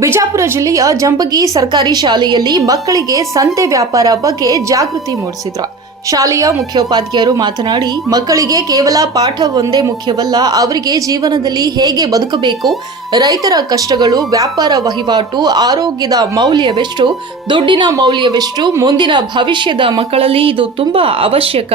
ಬಿಜಾಪುರ ಜಿಲ್ಲೆಯ ಜಂಬಗಿ ಸರ್ಕಾರಿ ಶಾಲೆಯಲ್ಲಿ ಮಕ್ಕಳಿಗೆ ಸಂತೆ ವ್ಯಾಪಾರ ಬಗ್ಗೆ ಜಾಗೃತಿ ಮೂಡಿಸಿದ್ರು. ಶಾಲೆಯ ಮುಖ್ಯೋಪಾಧ್ಯಾಯರು ಮಾತನಾಡಿ, ಮಕ್ಕಳಿಗೆ ಕೇವಲ ಪಾಠ ಒಂದೇ ಮುಖ್ಯವಲ್ಲ, ಅವರಿಗೆ ಜೀವನದಲ್ಲಿ ಹೇಗೆ ಬದುಕಬೇಕು, ರೈತರ ಕಷ್ಟಗಳು, ವ್ಯಾಪಾರ ವಹಿವಾಟು, ಆರೋಗ್ಯದ ಮೌಲ್ಯವೆಷ್ಟು, ದುಡ್ಡಿನ ಮೌಲ್ಯವೆಷ್ಟು, ಮುಂದಿನ ಭವಿಷ್ಯದ ಮಕ್ಕಳಲ್ಲಿ ಇದು ತುಂಬಾ ಅವಶ್ಯಕ.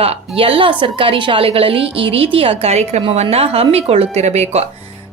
ಎಲ್ಲ ಸರ್ಕಾರಿ ಶಾಲೆಗಳಲ್ಲಿ ಈ ರೀತಿಯ ಕಾರ್ಯಕ್ರಮವನ್ನ ಹಮ್ಮಿಕೊಳ್ಳುತ್ತಿರಬೇಕು.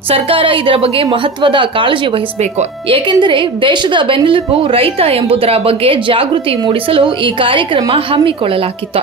ಸರ್ಕಾರ ಇದರ ಬಗ್ಗೆ ಮಹತ್ವದ ಕಾಳಜಿ ವಹಿಸಬೇಕು. ಏಕೆಂದರೆ ದೇಶದ ಬೆನ್ನೆಲುಬು ರೈತ ಎಂಬುದರ ಬಗ್ಗೆ ಜಾಗೃತಿ ಮೂಡಿಸಲು ಈ ಕಾರ್ಯಕ್ರಮ ಹಮ್ಮಿಕೊಳ್ಳಲಾಗಿತ್ತು.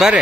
ಬರ್ರಿ.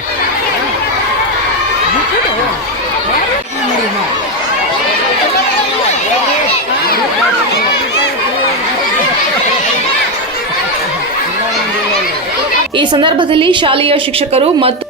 ಈ ಸಂದರ್ಭದಲ್ಲಿ ಶಾಲೆಯ ಶಿಕ್ಷಕರು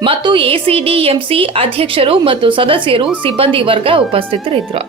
ಮತ್ತು ಎಸಿಡಿಎಂಸಿ ಅಧ್ಯಕ್ಷರು ಮತ್ತು ಸದಸ್ಯರು, ಸಿಬ್ಬಂದಿ ವರ್ಗ ಉಪಸ್ಥಿತರಿದ್ದರು.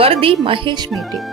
ವರದಿ ಮಹೇಶ್ ಮೇಟಿ.